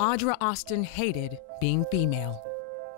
Audra Austin hated being female.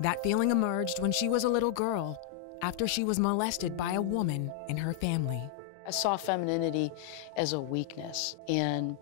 That feeling emerged when she was a little girl, after she was molested by a woman in her family. I saw femininity as a weakness and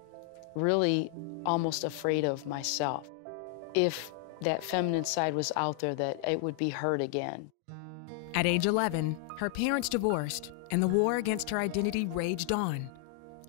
really almost afraid of myself. If that feminine side was out there, that it would be hurt again. At age 11, her parents divorced, and the war against her identity raged on.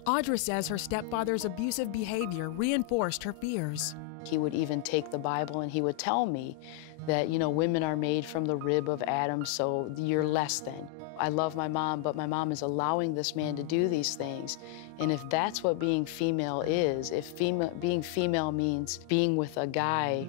Audra says her stepfather's abusive behavior reinforced her fears. He would even take the Bible and he would tell me that, women are made from the rib of Adam, so you're less than. I love my mom, but my mom is allowing this man to do these things. And if that's what being female is, if being female means being with a guy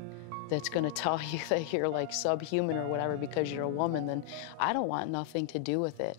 that's gonna tell you that you're like subhuman or whatever because you're a woman, then I don't want nothing to do with it.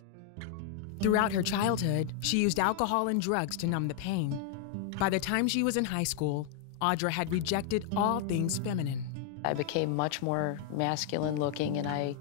Throughout her childhood, she used alcohol and drugs to numb the pain. By the time she was in high school, Audra had rejected all things feminine. I became much more masculine looking, and I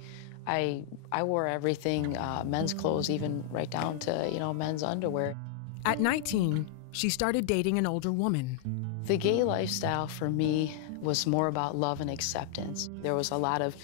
wore everything, men's clothes, even right down to, men's underwear. At 19, she started dating an older woman. The gay lifestyle for me was more about love and acceptance. There was a lot of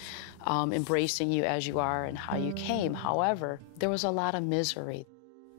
embracing you as you are and how you came. However, there was a lot of misery.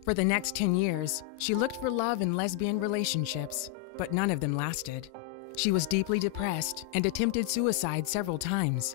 For the next 10 years, she looked for love in lesbian relationships, but none of them lasted. She was deeply depressed and attempted suicide several times.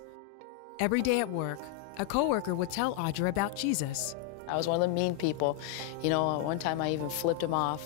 Every day at work, a coworker would tell Audra about Jesus. I was one of the mean people. One time I even flipped him off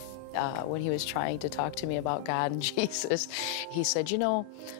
when he was trying to talk to me about God and Jesus. He said,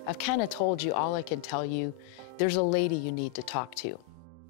I've kind of told you all I can tell you. There's a lady you need to talk to.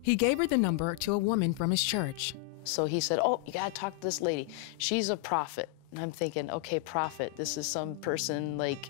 He gave her the number to a woman from his church. So he said, you got to talk to this lady. She's a prophet. And I'm thinking, okay, prophet, this is some person like,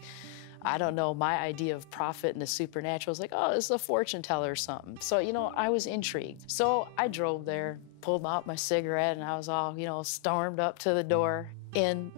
I don't know, my idea of prophet and the supernatural is like, this is a fortune teller or something. So, I was intrigued. So I drove there, pulled out my cigarette, and I was all, stormed up to the door. And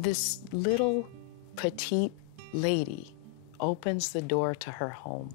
this little petite lady opens the door to her home,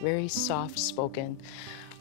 very soft-spoken,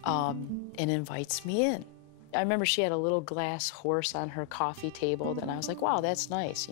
and invites me in. I remember she had a little glass horse on her coffee table, and I was like, wow, that's nice,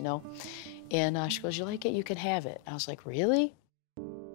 And she goes, you like it? You can have it. I was like, really?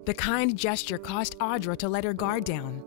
The kind gesture caused Audra to let her guard down.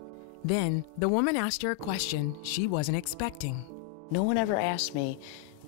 Then, the woman asked her a question she wasn't expecting. No one ever asked me,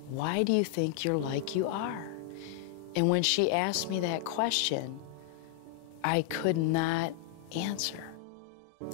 why do you think you're like you are? And when she asked me that question, I could not answer.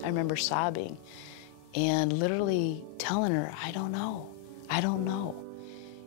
I remember sobbing and literally telling her, I don't know.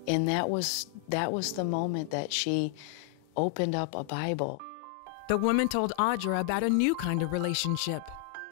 And that was the moment that she opened up a Bible. The woman told Audra about a new kind of relationship.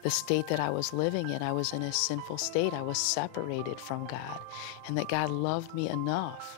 The state that I was living in, I was in a sinful state. I was separated from God, and that God loved me enough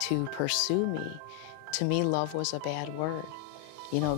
to pursue me. To me, love was a bad word,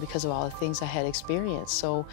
because of all the things I had experienced. So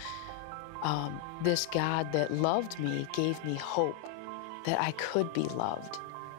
this God that loved me gave me hope that I could be loved,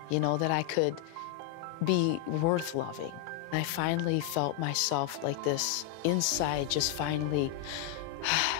that I could be worth loving. I finally felt myself like this inside, just finally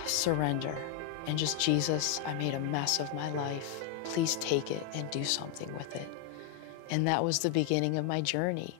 surrender. And just, Jesus, I made a mess of my life. Please take it and do something with it. And that was the beginning of my journey.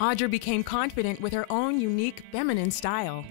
Audra became confident with her own unique feminine style.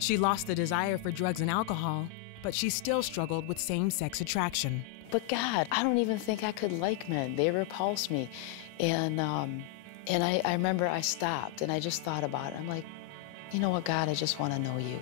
She lost the desire for drugs and alcohol, but she still struggled with same-sex attraction. But God, I don't even think I could like men. They repulsed me. And I remember I stopped and I just thought about it. I'm like, you know what, God, I just want to know you.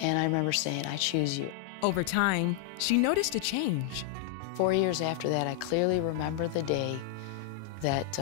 And I remember saying, I choose you. Over time, she noticed a change. 4 years after that, I clearly remember the day that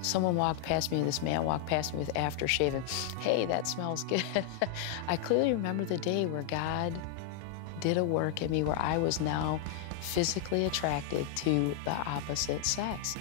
this man walked past me with aftershave, and hey, that smells good. I clearly remember the day where God did a work in me where I was now physically attracted to the opposite sex.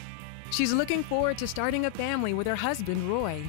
She's looking forward to starting a family with her husband, Roy.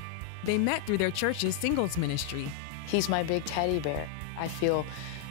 They met through their church's singles ministry. He's my big teddy bear. I feel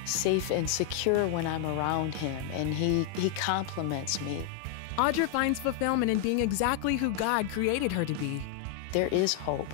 safe and secure when I'm around him, and he compliments me. Audra finds fulfillment in being exactly who God created her to be. There is hope.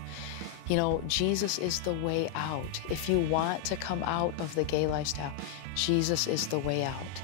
Jesus is the way out. If you want to come out of the gay lifestyle, Jesus is the way out.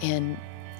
And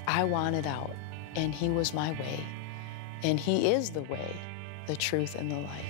I wanted out, and he was my way. And he is the way, the truth, and the life.